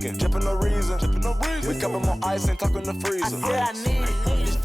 Drippin' no reason. Wake up, I'm on ice and talk in the freezer. I said I need it.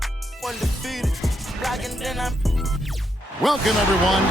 Undefeated. Rockin' then I'm. Welcome, everyone.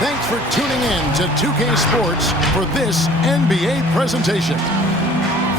Thanks for tuning in to 2K Sports for this NBA presentation.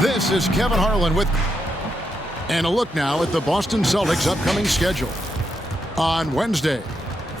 This is Kevin Harlan with... And a look now at the Boston Celtics' upcoming schedule. On Wednesday,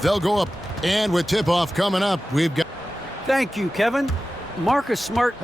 they'll go up. And with tip-off coming up, we've got... Thank you, Kevin. Marcus Smart...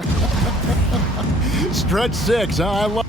Stretch 6. I love...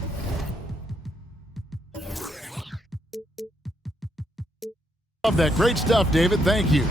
Love that. Great stuff, David. Thank you.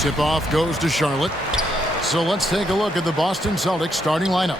Tip-off goes to Charlotte. So let's take a look at the Boston Celtics starting lineup.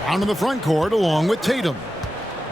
Down in the front court along with Tatum.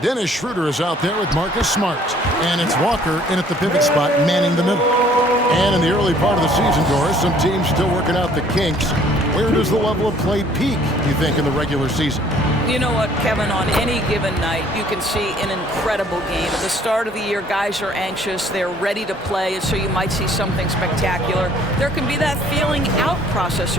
Dennis Schroeder is out there with Marcus Smart. And it's Walker in at the pivot spot, manning the middle. And in the early part of the season, Doris, some teams still working out the kinks. Where does the level of play peak, you think, in the regular season? You know what, Kevin, on any given night, you can see an incredible game. At the start of the year, guys are anxious, they're ready to play, and so you might see something spectacular. There can be that feeling out process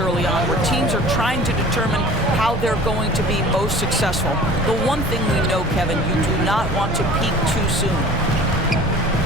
early on where teams are trying to determine how they're going to be most successful. The one thing we know, Kevin, you do not want to peak too soon.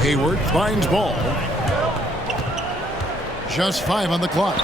Hayward finds Ball. Just 5 on the clock.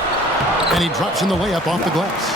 And he drops in the layup off the glass.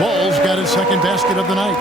Ball's got his second basket of the night.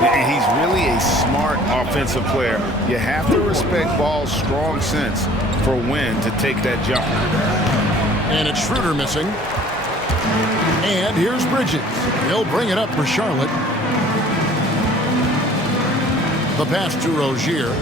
And he's really a smart offensive player. You have to respect Ball's strong sense for when to take that jump. And it's Schroeder missing. And here's Bridges. He'll bring it up for Charlotte. The pass to Rozier.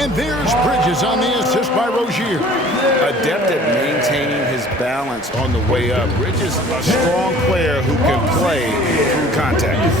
And there's Bridges on the assist by Rozier. Adept at maintaining his balance on the way up. Bridges, a strong player who can play through contact.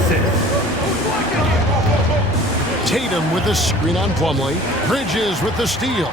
Tatum with the screen on Plumlee. Bridges with the steal.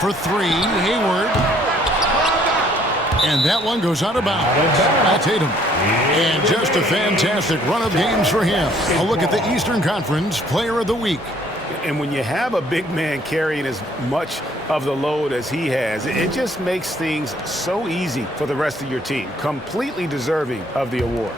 For 3, Hayward. And that one goes out of bounds by Tatum. And just a fantastic run of games for him. A look at the Eastern Conference Player of the Week. And when you have a big man carrying as much of the load as he has, it just makes things so easy for the rest of your team. Completely deserving of the award.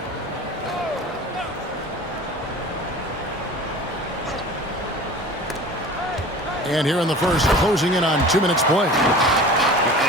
And here in the first, closing in on 2 minutes play.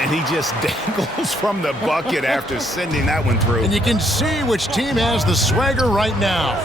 And he just dangles from the bucket after sending that one through. And you can see which team has the swagger right now.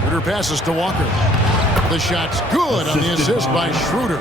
Schroeder passes to Walker. The shot's good on the assist by Schroeder.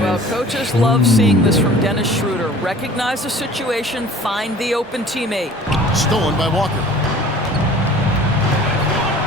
Well, coaches love seeing this from Dennis Schroeder. Recognize the situation, find the open teammate. Stolen by Walker.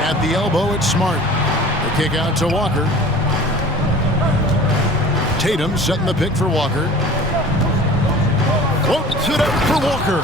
At the elbow, it's Smart. The kick out to Walker. Tatum setting the pick for Walker. Floats it up for Walker.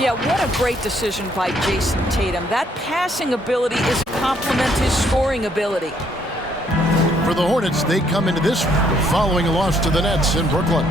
Yeah, what a great decision by Jason Tatum. That passing ability is complement his scoring ability. For the Hornets, they come into this following a loss to the Nets in Brooklyn.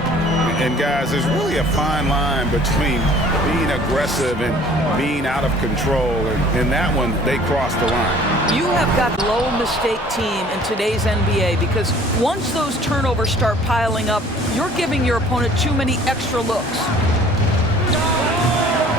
And guys, there's really a fine line between being aggressive and being out of control. And in that one, they crossed the line. You have got a low mistake team in today's NBA because once those turnovers start piling up, you're giving your opponent too many extra looks.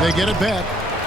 They get it back.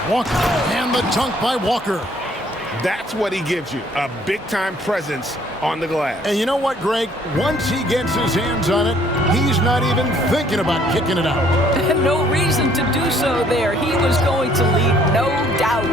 Walker, and the dunk by Walker. That's what he gives you, a big-time presence on the glass. And you know what, Greg? Once he gets his hands on it, he's not even thinking about kicking it out. No reason to do so there. He was going to lead, no doubt.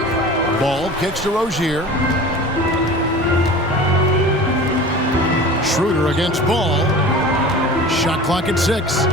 Ball kicks to Rozier. Schroeder against Ball. Shot clock at 6.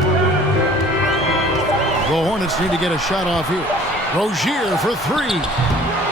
The Hornets need to get a shot off here. Rozier for 3.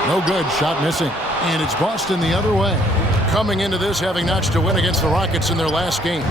No good. Shot missing. And it's Boston the other way. Coming into this having notched a win against the Rockets in their last game.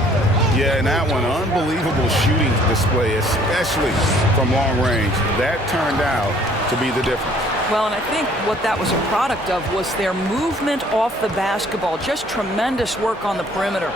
Yeah, and that one, unbelievable shooting display, especially from long range. That turned out to be the difference. Well, and I think what that was a product of was their movement off the basketball. Just tremendous work on the perimeter.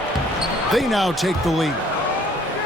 They now take the lead.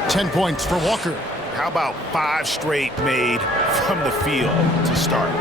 10 points for Walker. How about 5 straight made from the field to start?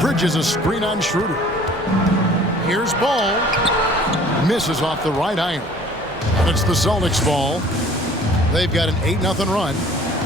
Bridges a screen on Schroeder. Here's Ball. Misses off the right iron. And it's the Celtics ball. They've got an 8-0 run.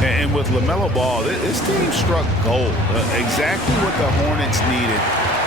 And with LaMelo Ball, this team struck gold. Exactly what the Hornets needed.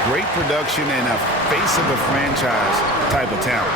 Great production and a face of the franchise type of talent.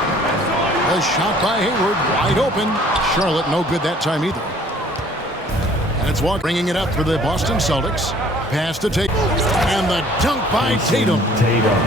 A shot by Hayward, wide open. Charlotte no good that time either. And it's Walker bringing it up for the Boston Celtics. Pass to Tatum. And the dunk by Tatum.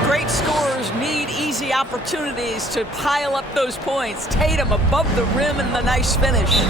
Great scorers need easy opportunities to pile up those points. Tatum above the rim and the nice finish.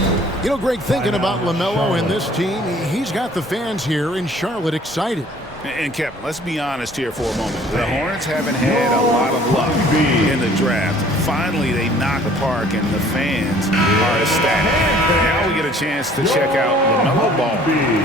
You know, Greg, thinking about LaMelo and this team, he's got the fans here in Charlotte excited. And Kevin, let's be honest here for a moment. The Hornets haven't had a lot of luck in the draft. Finally, they knock the park, and the fans are ecstatic. Now we get a chance to check out LaMelo Ball.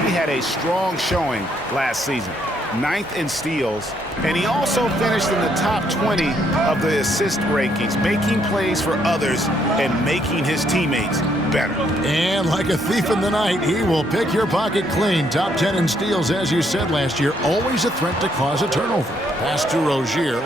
He had a strong showing last season. 9th in steals, and he also finished in the top 20 of the assist rankings, making plays for others and making his teammates better. And like a thief in the night, he will pick your pocket clean. Top 10 in steals, as you said last year, always a threat to cause a turnover. Pass to Rozier.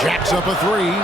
Jacks up a three.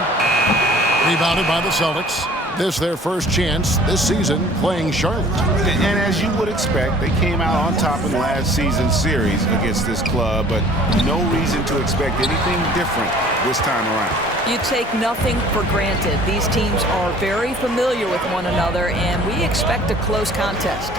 Rebounded by the Celtics. This their first chance this season playing Charlotte. And as you would expect, they came out on top in last season's series against this club, but no reason to expect anything different this time around. You take nothing for granted. These teams are very familiar with one another, and we expect a close contest.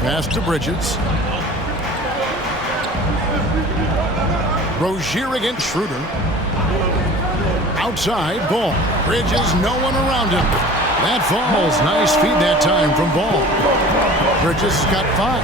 Pass to Bridges. Rozier against Schroeder. Outside, Ball. Bridges, no one around him. That falls. Nice feed that time from Ball. Bridges got 5.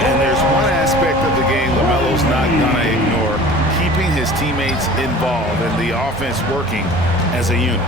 And there's one aspect of the game LaMelo's not going to ignore, keeping his teammates involved and the offense working as a unit.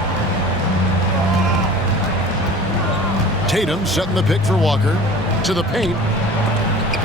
Tatum setting the pick for Walker. To the paint.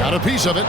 Got a piece of it.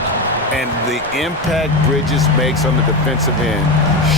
And the impact Bridges makes on the defensive end,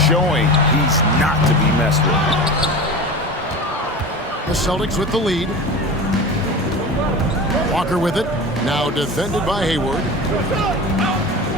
showing he's not to be messed with. The Celtics with the lead. Walker with it. Now defended by Hayward.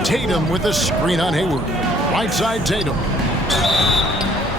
Tatum with the screen on Hayward. Right side Tatum.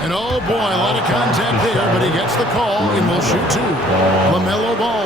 And oh boy, a lot of contact there, but he gets the call and will shoot 2. LaMelo Ball.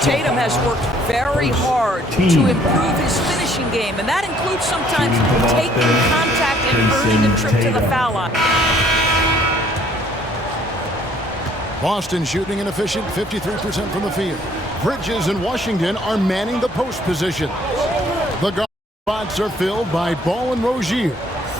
Tatum has worked very hard to improve his finishing game, and that includes sometimes taking contact and earning a trip to the foul line. Boston shooting an efficient 53% from the field. Bridges and Washington are manning the post position. The guard spots are filled by Ball and Rozier.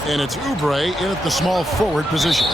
And it's Oubre in at the small forward position.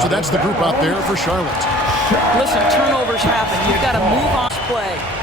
So that's the group out there for Charlotte. Listen, turnovers happen. You've got to move on play.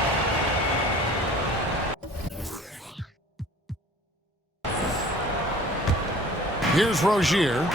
Here's Rozier.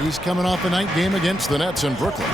He's coming off a night game against the Nets in Brooklyn.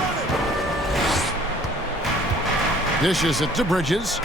Dishes it to Bridges.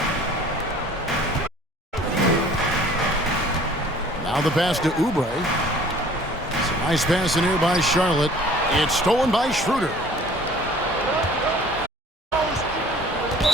Now the pass to Oubre. It's a nice pass in here by Charlotte. It's stolen by Schroeder.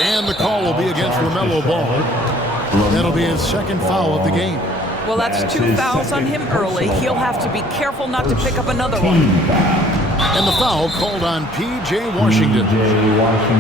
And the call will be against LaMelo Ball. That'll be his second foul of the game. Well, that's 2 fouls on him early. He'll have to be careful not to pick up another one. And the foul called on P.J. Washington.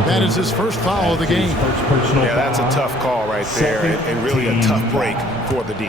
That is his first foul of the game. Yeah, that's a tough call right there, and really a tough break for the D.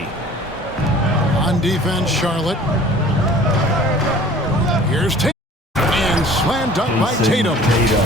On defense, Charlotte. Here's Tatum. And slam dunk by Tatum.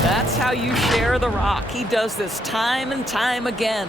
That's how you share the rock. He does this time and time again.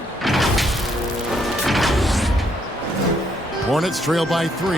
Hornets trail by 3.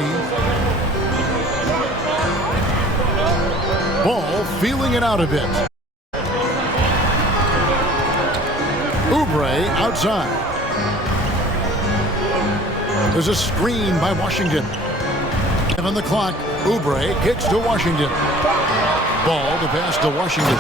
Ball feeling it out a bit. Oubre outside. There's a screen by Washington. On the clock, Oubre kicks to Washington. Ball to pass to Washington.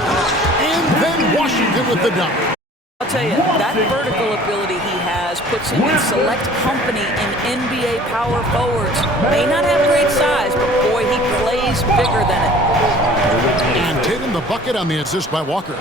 And then Washington with the dunk. I'll tell you, that vertical ability he has puts him in select company in NBA power forwards. May not have great size, but boy, he plays bigger than it. And Tatum the bucket on the assist by Walker.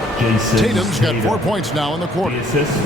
Tatum's got 4 points now in the quarter.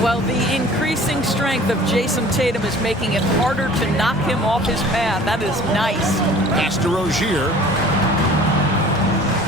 Well, the increasing strength of Jason Tatum is making it harder to knock him off his path. That is nice. Pass to Rozier.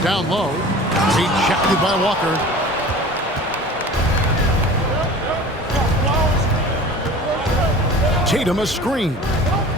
Down low. Rejected by Walker. Tatum a screen.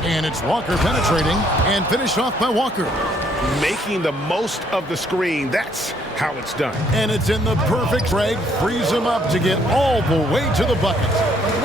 And it's Walker penetrating and finished off by Walker. Making the most of the screen. That's how it's done. And it's in the perfect Greg frees him up to get all the way to the bucket.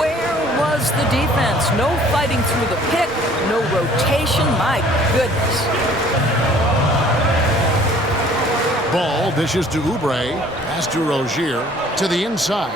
Where was the defense? No fighting through the pick, no rotation. My goodness. Ball dishes to Oubre. Pass to Rozier. To the inside.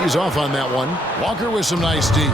He's off on that one. Walker with some nice D.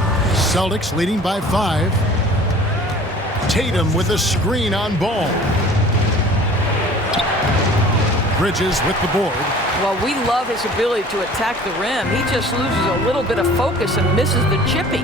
Celtics leading by 5. Tatum with a screen on Ball. Bridges with the board. Well, we love his ability to attack the rim. He just loses a little bit of focus and misses the chippy.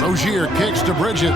Rozier kicks to Bridges.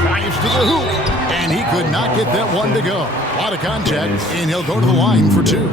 Drives to the hoop. And he could not get that one to go. A lot of contact, and he'll go to the line for 2.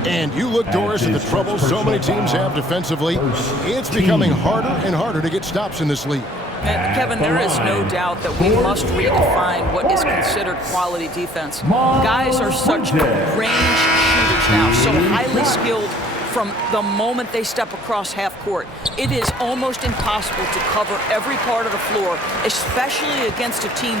And you look, Doris, at the trouble so many teams have defensively. It's becoming harder and harder to get stops in this league. And Kevin, there is no doubt that we must redefine what is considered quality defense. Guys are such range shooters now, so highly skilled from the moment they step across half court. It is almost impossible to cover every part of the floor, especially against a team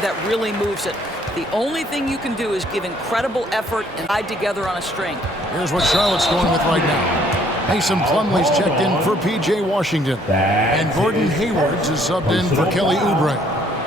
that really moves it. The only thing you can do is give incredible effort and ride together on a string. Here's what Charlotte's going with right now. Mason Plumlee's checked in for P.J. Washington. And Gordon Hayward's is subbed in for Kelly Oubre.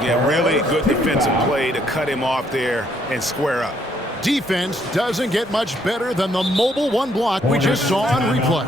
Yeah, really good defensive play to cut him off there and square up. Defense doesn't get much better than the mobile one block we just saw on replay.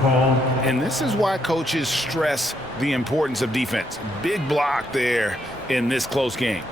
And this is why coaches stress the importance of defense. Big block there in this close game.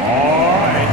All right,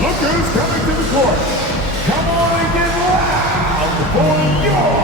look who's coming to the court. Come on and get loud for your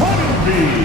honeybee.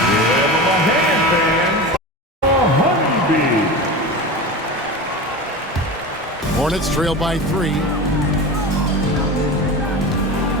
Give them a hand, fans. Honeybee. Hornets trail by 3.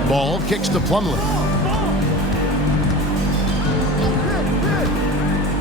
Ball kicks to Plumlee.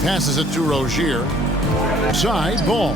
Passes it to Rozier. Side Ball.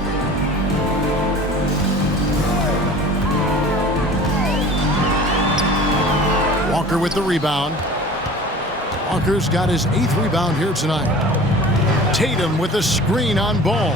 Walker with the rebound. Walker's got his 8th rebound here tonight. Tatum with a screen on Ball.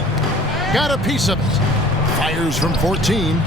Got a piece of it. Fires from 14.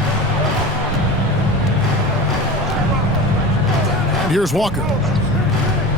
And here's Walker.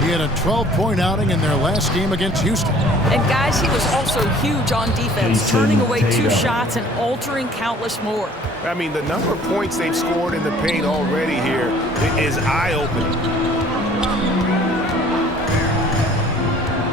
He had a 12-point outing in their last game against Houston. And guys, he was also huge on defense, turning away 2 shots and altering countless more. I mean, the number of points they've scored in the paint already here is eye-opening.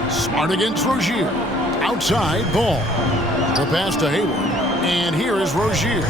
Smart against Rozier. Outside Ball. The pass to Hayward. And here is Rozier.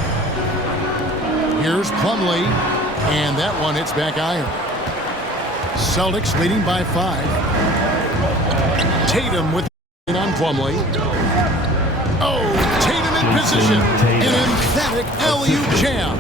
Here's Plumlee. And that one hits back iron. Celtics leading by 5. Tatum with on Plumlee. Oh, Tatum in position. An emphatic alley-oop jam.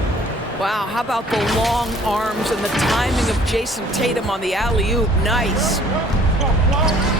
Wow, how about the long arms and the timing of Jason Tatum on the alley-oop? Nice.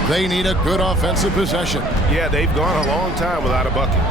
They need a good offensive possession. Yeah, they've gone a long time without a bucket.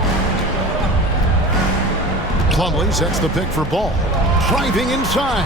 Plumlee sets the pick for Ball. Driving inside.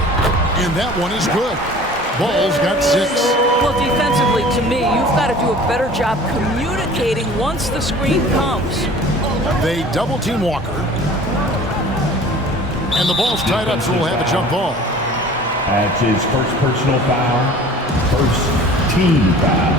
And that one is good. Ball's got 6. Well, defensively, to me, you've got to do a better job communicating once the screen comes. They double-team Walker. And the ball's tied up, so we'll have a jump ball. That's his first personal foul. First team foul.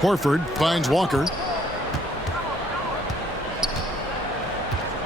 Horford finds Walker.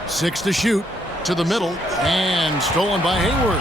6 to shoot. To the middle. And stolen by Hayward.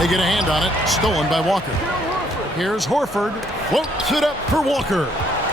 They get a hand on it. Stolen by Walker. Here's Horford. Floats it up for Walker.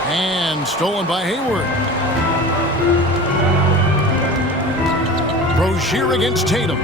And stolen by Hayward. Rozier against Tatum.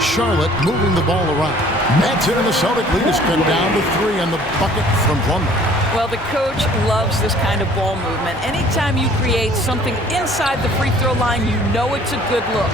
Charlotte moving the ball around. That's it, and the Celtic lead is cut down to 3 on the bucket from Plumlee. Well, the coach loves this kind of ball movement. Anytime you create something inside the free throw line, you know it's a good look.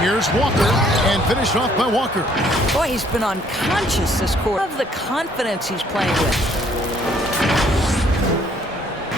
Here's Walker, and finished off by Walker. Boy, he's been unconscious this quarter. Love the confidence he's playing with.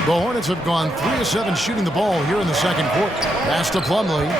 The Hornets have gone 3 of 7 shooting the ball here in the second quarter. Pass to Plumlee.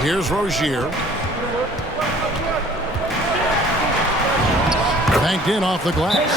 Here's Rozier. Banked in off the glass.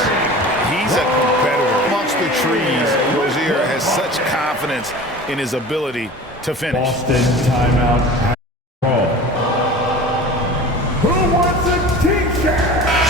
He's a competitor. Amongst the trees, Rozier has such confidence in his ability to finish. Boston timeout. Who wants a t-shirt?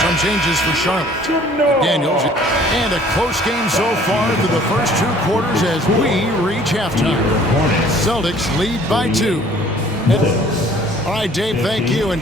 Some changes for Charlotte. Daniels. And a close game so far through the first 2 quarters as we reach halftime. Celtics lead by 2. All right, Dave, thank you. And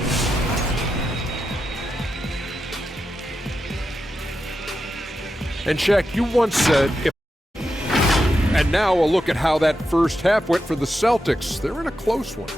Shaq, you once said, and now a look at how that first half went for the Celtics. They're in a close one.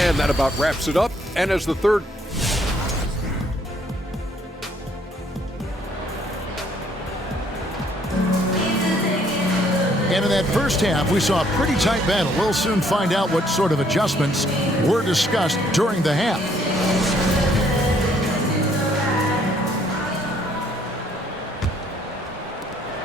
And that about wraps it up. And as the third... And in that first half, we saw a pretty tight battle. We'll soon find out what sort of adjustments were discussed during the half.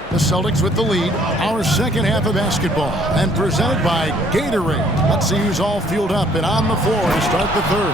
The Celtics with the lead. Our second half of basketball. And presented by Gatorade. Let's see who's all fueled up and on the floor to start the third.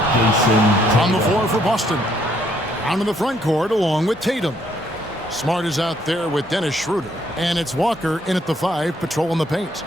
On the floor for Boston. Out in the front court along with Tatum. Smart is out there with Dennis Schroeder. And it's Walker in at the 5, patrolling the paint.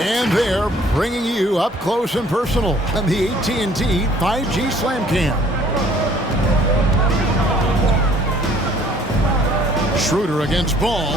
And they're bringing you up close and personal on the AT&T 5G Slam Cam. Schroeder against Ball.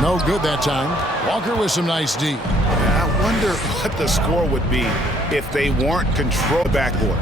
No good that time. Walker with some nice D. I wonder what the score would be if they weren't control the backboard.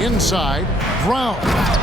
Inside, Brown.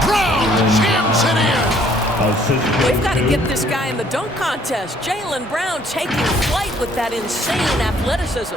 Brown jams it in. We've got to get this guy in the dunk contest. Jaylen Brown taking flight with that insane athleticism.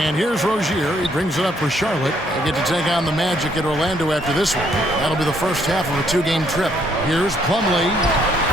And here's Rozier. He brings it up for Charlotte. They get to take on the Magic at Orlando after this one. That'll be the first half of a 2-game trip. Here's Plumlee.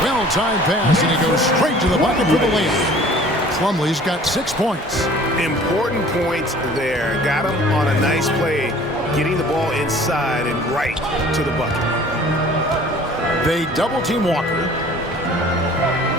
Well-timed pass, and he goes straight to the bucket for the layup. Plumlee's got 6 points. Important points there. Got him on a nice play, getting the ball inside and right to the bucket. They double-team Walker.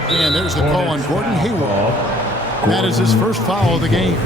And there's the call on Gordon Hayward. That is his first foul of the game.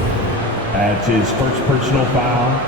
That's his first personal foul,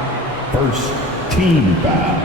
first team foul.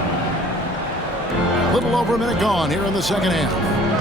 A little over a minute gone here in the second half.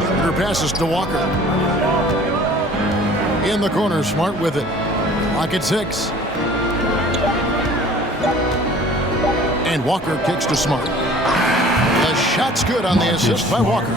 Schroeder passes to Walker. In the corner, Smart with it. Clock at 6. And Walker kicks to Smart. The shot's good on the assist by Walker.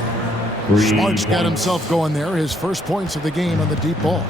Smart's got himself going there. His first points of the game on the deep ball.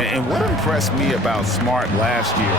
And what impressed me about Smart last year,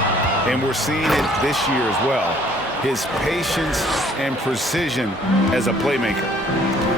and we're seeing it this year as well, his patience and precision as a playmaker.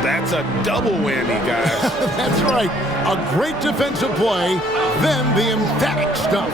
That's a double whammy, guys. That's right. A great defensive play, then the emphatic stuff.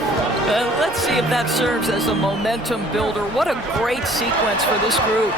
Let's see if that serves as a momentum builder. What a great sequence for this group.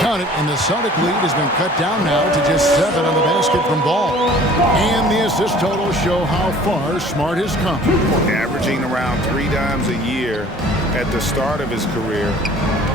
Count it, and the Celtic lead has been cut down now to just 7 on the basket from Ball. And the assist totals show how far Smart has come. Averaging around 3 dimes a year at the start of his career.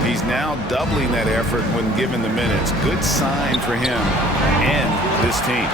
He's now doubling that effort when given the minutes. Good sign for him and this team.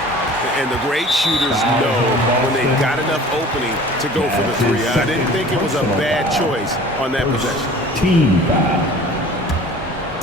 And the great shooters know when they've got enough opening to go for the 3. I didn't think it was a bad choice on that possession. Team foul.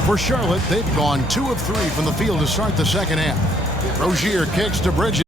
For Charlotte, they've gone 2 of 3 from the field to start the second half. Rozier kicks to Bridges.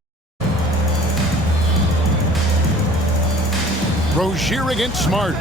Rozier against Smart.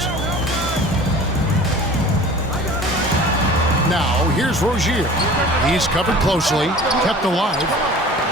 Now, here's Rozier. He's covered closely, kept alive,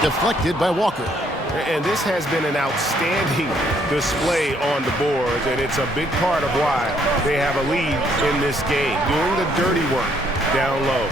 deflected by Walker. And this has been an outstanding display on the boards, and it's a big part of why they have a lead in this game, doing the dirty work down low.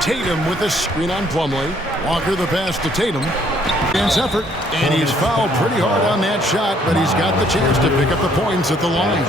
Tatum with a screen on Plumlee. Walker the pass to Tatum. Against effort, and he's fouled pretty hard on that shot, but he's got the chance to pick up the points at the line.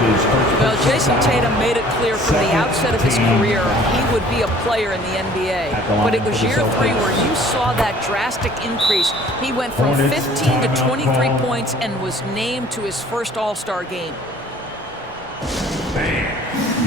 Well, Jason Tatum made it clear from the outset of his career he would be a player in the NBA. But it was year 3 where you saw that drastic increase. He went from 15 to 23 points and was named to his first All-Star game.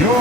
All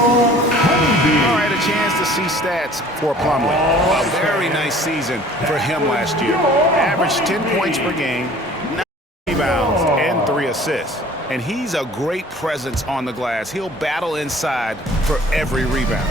right, a chance to see stats for Plumlee. A very nice season for him last year. Averaged 10 points per game, 9 rebounds, and 3 assists. And he's a great presence on the glass. He'll battle inside for every rebound.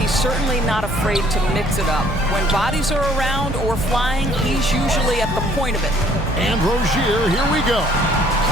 He's certainly not afraid to mix it up. When bodies are around or flying, he's usually at the point of it. And Rozier, here we go.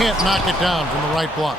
Can't knock it down from the right block.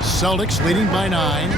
Celtics leading by 9.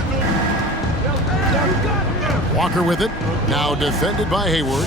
Walker with it. Now defended by Hayward.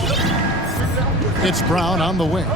It's Brown on the wing.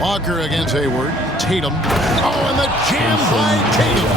Walker against Hayward. Tatum. Oh, and the jam by Tatum.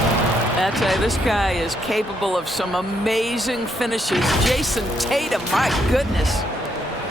I tell you, this guy is capable of some amazing finishes. Jason Tatum, my goodness.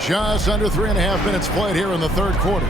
Just under 3.5 minutes played here in the third quarter.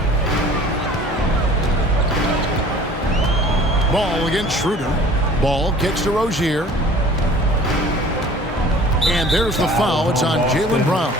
Ball against Schroeder. Ball kicks to Rozier. And there's the foul. It's on Jaylen Brown.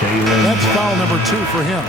That's foul number 2 for him.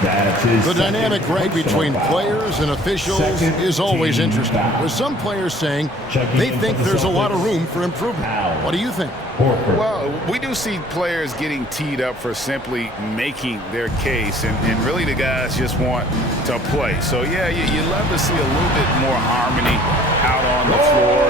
The dynamic right between players and officials is always interesting, with some players saying they think there's a lot of room for improvement. What do you think? Well, we do see players getting teed up for simply making their case, and really the guys just want to play. So, yeah, you love to see a little bit more harmony out on the floor.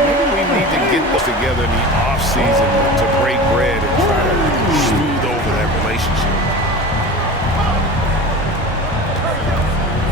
And maybe we need to get this together in the offseason to break bread and try to smooth over that relationship.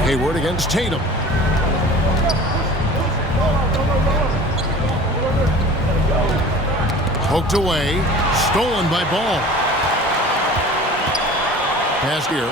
Hayward against Tatum. Poked away. Stolen by Ball. Pass here.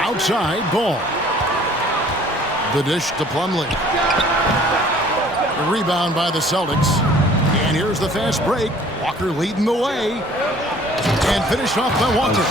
Outside, Ball. The dish to Plumlee. The rebound by the Celtics. And here's the fast break. Walker leading the way. And finished off by Walker.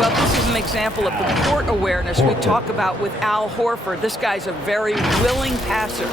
Well, this is an example of the court awareness we talk about with Al Horford. This guy's a very willing passer.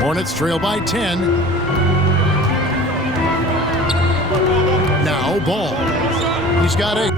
Hornets trail by 10. Now Ball. He's got 8.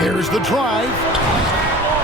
There's the drive.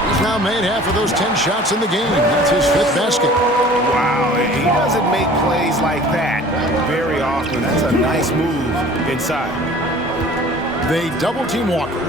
He's now made half of those 10 shots in the game. That's his 5th basket. Wow, he doesn't make plays like that very often. That's a nice move inside. They double-team Walker.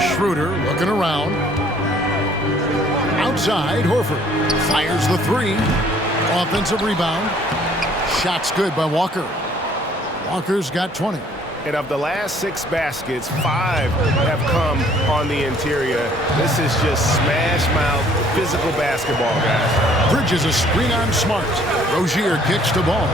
Schroeder looking around. Outside, Horford fires the 3. Offensive rebound. Shot's good by Walker. Walker's got 20. And of the last 6 baskets, 5 have come on the interior. This is just smash-mouth physical basketball, guys. Bridges a screen on Smart. Rozier kicks to Ball.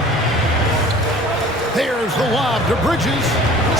There's the lob to Bridges.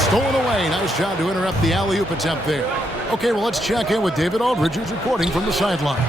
Stolen away. Nice job to interrupt the alley-oop attempt there. Okay, well, let's check in with David Aldridge, who's reporting from the sidelines.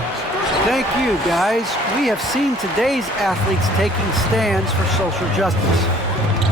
Thank you, guys. We have seen today's athletes taking stands for social justice.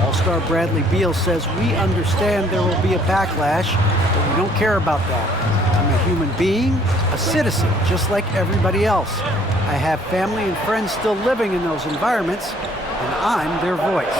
All-Star Bradley Beal says, we understand there will be a backlash, but we don't care about that. I'm a human being, a citizen, just like everybody else. I have family and friends still living in those environments, and I'm their voice.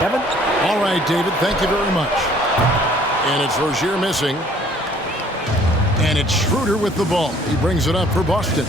Kevin? All right, David, thank you very much. And it's Rozier missing. And it's Schroeder with the ball. He brings it up for Boston.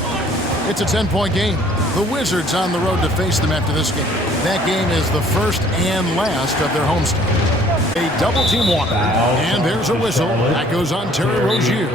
It's a 10-point game. The Wizards on the road to face them after this game. That game is the first and last of their homestand. A double team Walker. And there's a whistle. That goes on Terry Rozier.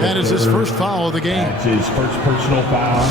That is his first foul of the game. That's his first personal foul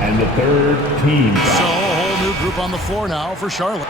and the third team foul. So a whole new group on the floor now for Charlotte.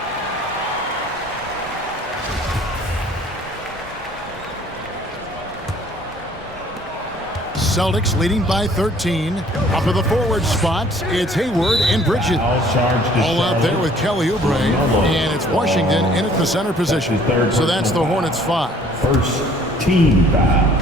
Celtics leading by 13. Up to the forward spots, it's Hayward and Bridges. All out there with Kelly Oubre, and it's Washington in at the center position. So that's the Hornets' 5. First team foul.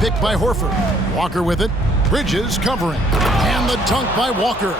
Picked by Horford. Walker with it. Bridges covering. And the dunk by Walker.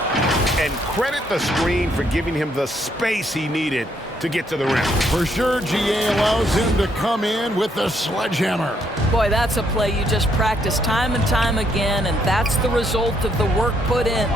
And credit the screen for giving him the space he needed to get to the rim. For sure, GA allows him to come in with the sledgehammer. Boy, that's a play you just practice time and time again, and that's the result of the work put in.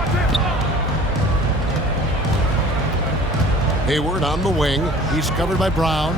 Hayward on the wing. He's covered by Brown.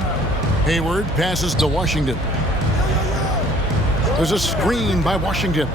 Hayward passes to Washington. There's a screen by Washington.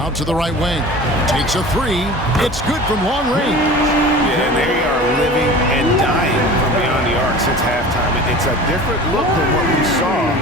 Out to the right wing. Takes a three. It's good from long range. Yeah, they are living and dying from beyond the arc since halftime. It's a different look than what we saw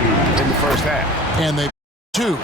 in the first half. And they 2.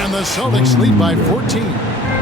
And the Celtics lead by 14.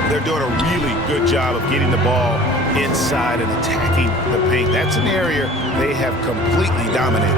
They're doing a really good job of getting the ball inside and attacking the paint. That's an area they have completely dominated.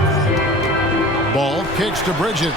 Ball kicks to Bridges.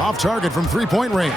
Off target from three-point range.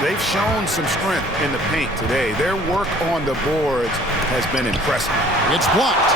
They've shown some strength in the paint today. Their work on the boards has been impressive. It's blocked.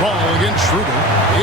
Ball against Schroeder.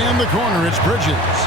In the corner, it's Bridges.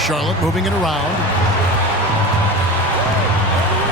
Charlotte moving it around.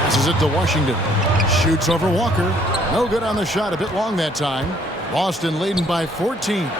Passes it to Washington. Shoots over Walker. No good on the shot. A bit long that time. Boston leading by 14.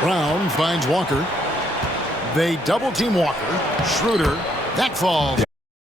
Brown finds Walker. They double team Walker. Schroeder. That falls.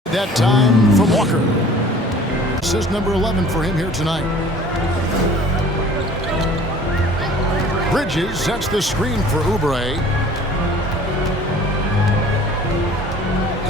That time from Walker. Assist number 11 for him here tonight. Bridges sets the screen for Oubre.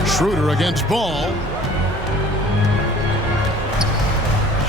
Schroeder against Ball.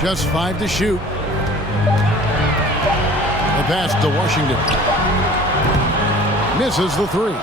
Just 5 to shoot. The pass to Washington. Misses the 3.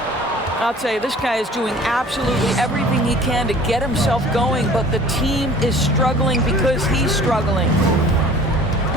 I'll tell you, this guy is doing absolutely everything he can to get himself going, but the team is struggling because he's struggling.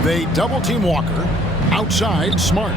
They double team Walker. Outside, Smart.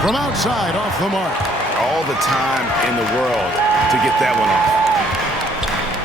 From outside, off the mark. All the time in the world to get that one off.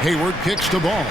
Hayward kicks the ball.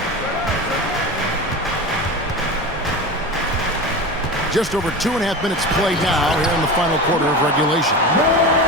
Just over 2.5 minutes played now here in the final quarter of regulation.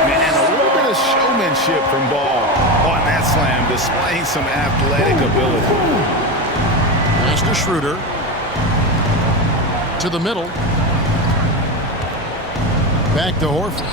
And a little bit of showmanship from Ball on that slam, displaying some athletic ability. Pass to Schroeder. To the middle. Back to Horford.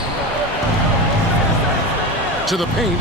To the paint.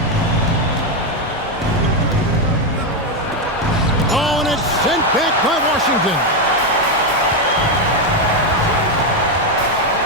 Oh, and it's sent back by Washington.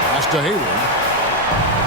Pass to Hayward.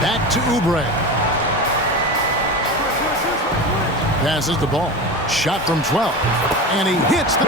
Back to Oubre. Passes the ball. Shot from 12. And he hits the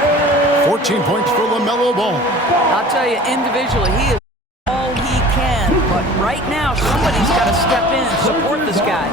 14 points for LaMelo Ball. I'll tell you, individually, he is all he can. But right now, somebody's got to step in and support this guy.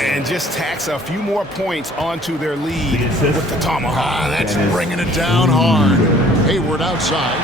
And just tacks a few more points onto their lead with the tomahawk. That's bringing it down hard. Hayward outside.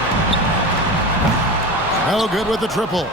No good with the triple.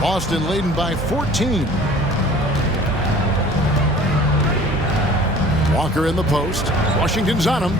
Boston leading by 14. Walker in the post. Washington's on him.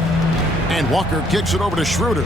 And Walker kicks it over to Schroeder.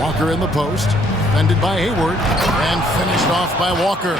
Walker in the post. Defended by Hayward. And finished off by Walker.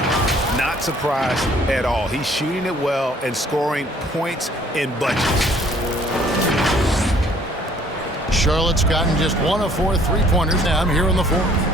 Not surprised at all. He's shooting it well and scoring points in bunches. Charlotte's gotten just 1 of 4 3-pointers now here in the 4th.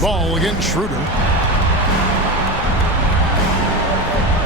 Ball against Schroeder.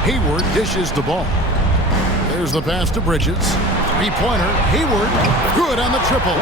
Hayward dishes the ball. There's the pass to Bridges. 3-pointer. Hayward good on the triple.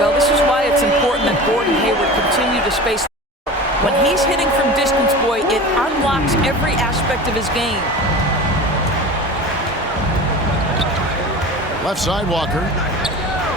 Well, this is why it's important that Gordon Hayward continue to space. When he's hitting from distance, boy, it unlocks every aspect of his game. Left side, Walker.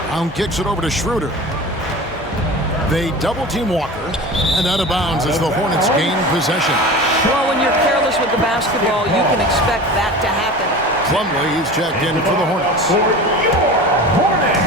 Brown kicks it over to Schroeder. They double-team Walker, and out of bounds as the Hornets gain possession. Well, when you're careless with the basketball, you can expect that to happen. Plumlee, he's checked in for the Hornets.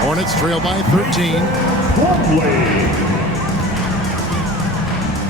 Hornets trail by 13.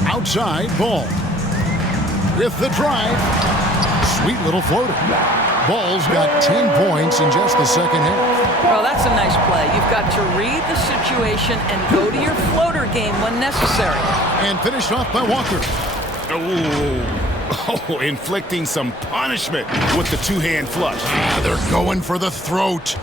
Outside, Ball. With the drive. Sweet little floater. Ball's got 10 points in just the second half. Well, that's a nice play. You've got to read the situation and go to your floater game when necessary. And finished off by Walker. Oh, inflicting some punishment with the two-hand flush. They're going for the throat.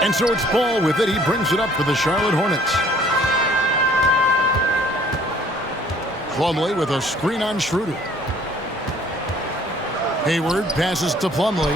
And so it's Ball with it. He brings it up for the Charlotte Hornets. Plumlee with a screen on Schroeder. Hayward passes to Plumlee.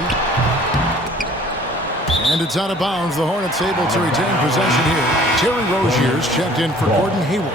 And it's out of bounds. The Hornets able to retain possession here. Terry Rozier's checked in for Gordon Hayward.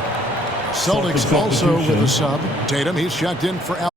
Celtics also with a sub. Tatum, he's checked in for Al.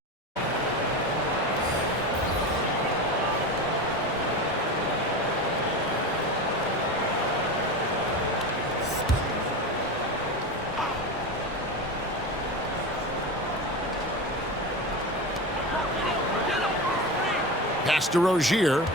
Pass to Rozier.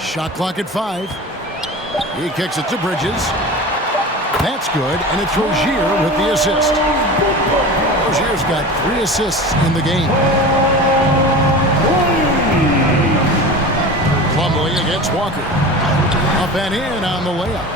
Shot clock at 5. He kicks it to Bridges. That's good, and it's Rozier with the assist. Rozier's got 3 assists in the game. Plumlee against Walker. Up and in on the layup.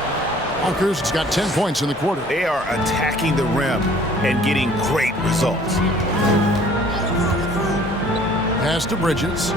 Walker's got 10 points in the quarter. They are attacking the rim and getting great results. Pass to Bridges.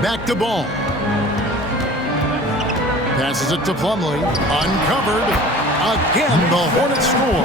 Back to Ball. Passes it to Plumlee. Uncovered. Again, the Hornets score.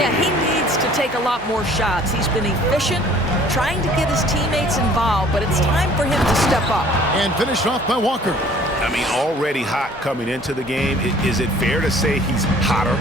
Yeah, he needs to take a lot more shots. He's been efficient, trying to get his teammates involved, but it's time for him to step up. And finished off by Walker. I mean, already hot coming into the game. Is it fair to say he's hotter?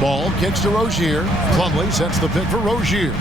Ball kicks to Rozier. Plumlee sets the pick for Rozier.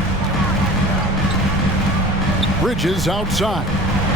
Bridges outside.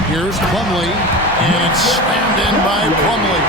Here's Plumlee, and it's slammed in by Plumlee.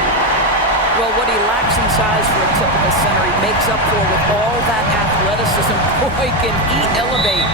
Well, what he lacks in size for a typical center, he makes up for with all that athleticism. Boy, can he elevate.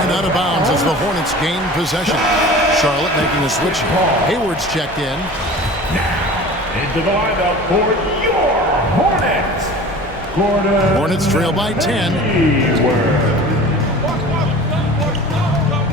And out of bounds as the Hornets gain possession. Charlotte making a switch here. Hayward's checked in. Now, into the lineup for your Hornets. Hornets trail by 10.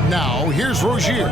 Now, here's Rozier.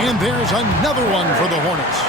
And there's another one for the Hornets.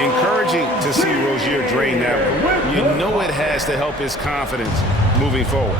Encouraging to see Rozier drain that one. You know it has to help his confidence moving forward.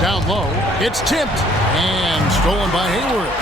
Down low, it's tipped and stolen by Hayward.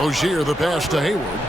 Rozier the pass to Hayward.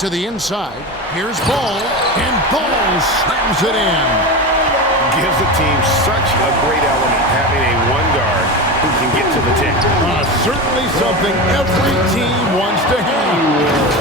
To the inside, here's Ball, and Ball slams it in. Gives the team such a great element having a one guard who can get to the 10. Certainly something every team wants to have.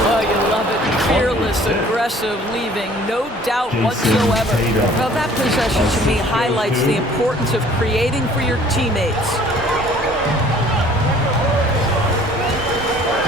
Oh, you love it. Fearless, aggressive, leaving, no doubt whatsoever. Well, that possession to me highlights the importance of creating for your teammates.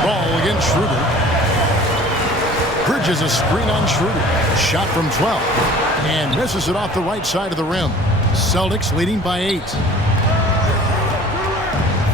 Ball against Schroeder. Bridges a screen on Schroeder. Shot from 12. And misses it off the right side of the rim. Celtics leading by 8.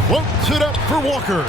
Floats it up for Walker.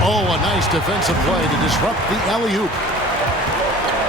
Oh, a nice defensive play to disrupt the alley-oop.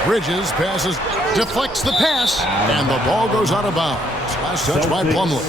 Bridges passes, deflects the pass, and the ball goes out of bounds. Last touch by Plumlee.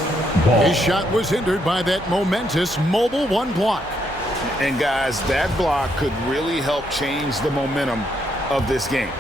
His shot was hindered by that momentous mobile one block. And guys, that block could really help change the momentum of this game.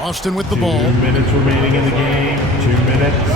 Austin with the ball. 2 minutes remaining in the game. 2 minutes.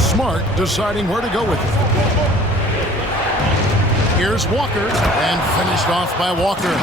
Smart deciding where to go with it. Here's Walker, and finished off by Walker.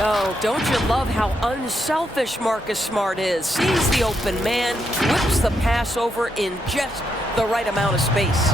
Oh, don't you love how unselfish Marcus Smart is? Sees the open man, whips the pass over in just the right amount of space.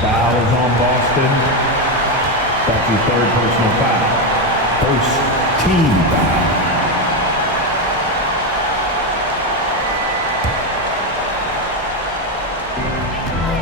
Fouls on Boston. That's your third personal foul. First team foul.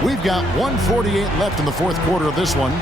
We've got 1:48 left in the fourth quarter of this one.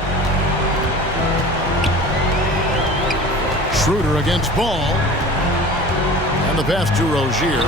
Schroeder against Ball. And the pass to Rozier.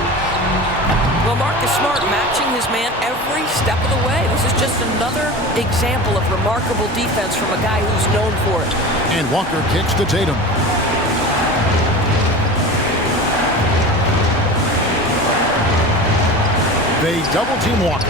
Well, Marcus Smart matching his man every step of the way. This is just another example of remarkable defense from a guy who's known for it. And Walker kicks to Tatum. They double-team Walker.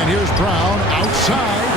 And here's Brown outside.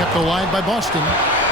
Kept alive by Boston.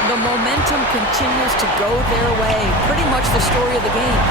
The momentum continues to go their way. Pretty much the story of the game.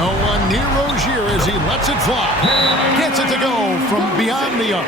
No one near Rozier as he lets it fly. Gets it to go from beyond the arc.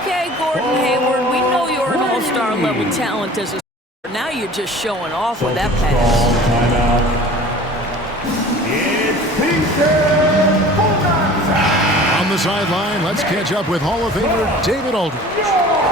Okay, Gordon Hayward, we know you're an all-star level talent as a now you're just showing off with that pass. On the sideline, let's catch up with Hall of Famer David Aldridge.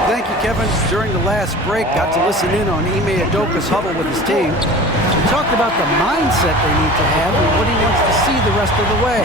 Thank you, Kevin. During the last break, got to listen in on Ime Udoka's huddle with his team. He talked about the mindset they need to have and what he wants to see the rest of the way.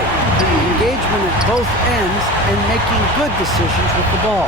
Engagement at both ends and making good decisions with the ball.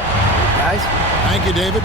Guys? Thank you, David.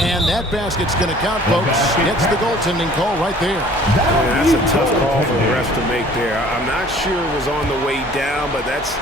And that basket's going to count, folks. It's the goaltending call right there. Yeah, that's a tough call for the refs to make there. I'm not sure it was on the way down, but that's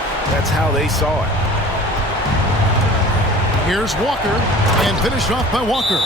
how they saw it. Here's Walker, and finished off by Walker.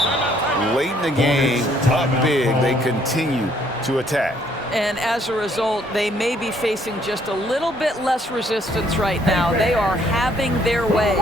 Late in the game, up big, they continue to attack. And as a result, they may be facing just a little bit less resistance right now. They are having their way.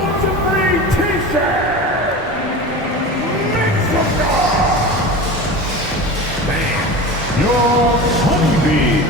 Your honeybee.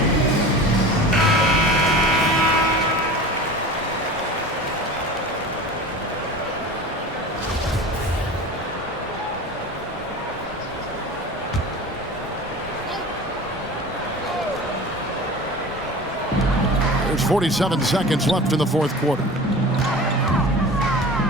There's 47 seconds left in the fourth quarter.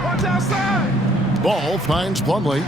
Watch outside. Ball finds Plumlee.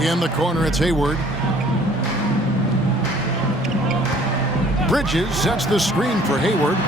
In the corner, it's Hayward. Bridges sets the screen for Hayward.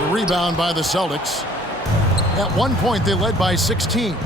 The rebound by the Celtics. At one point, they led by 16.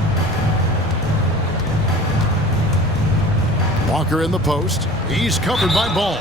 Walker in the post. He's covered by Ball.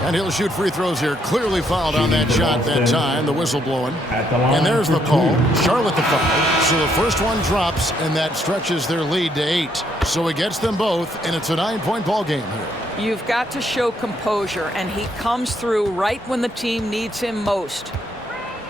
And he'll shoot free throws here. Clearly fouled on that shot that time. The whistle blowing. And there's the call. Charlotte the foul. So the first one drops, and that stretches their lead to 8. So it gets them both, and it's a 9-point ball game here. You've got to show composure, and he comes through right when the team needs him most.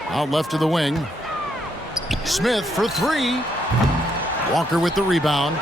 Out left of the wing. Smith for 3. Walker with the rebound.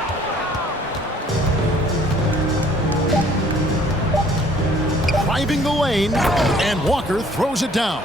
Driving the lane, and Walker throws it down.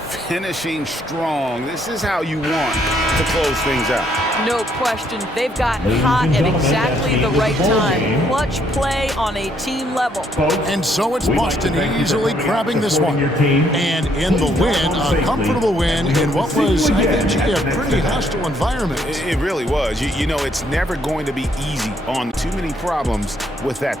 Finishing strong. This is how you want to close things out. No question. They've gotten hot at exactly the right time. Clutch play on a team level. And so it's Boston easily grabbing this one. And in the win, a comfortable win in what was, I think, a pretty hostile environment. It really was. You know, it's never going to be easy on too many problems with that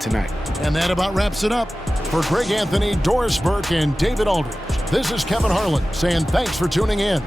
tonight. And that about wraps it up. For Greg Anthony, Doris Burke, and David Aldridge, this is Kevin Harlan saying thanks for tuning in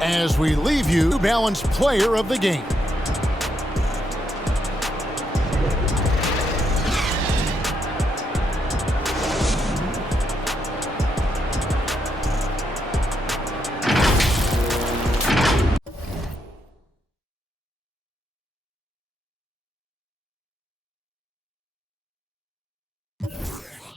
as we leave you Balanced Player of the Game.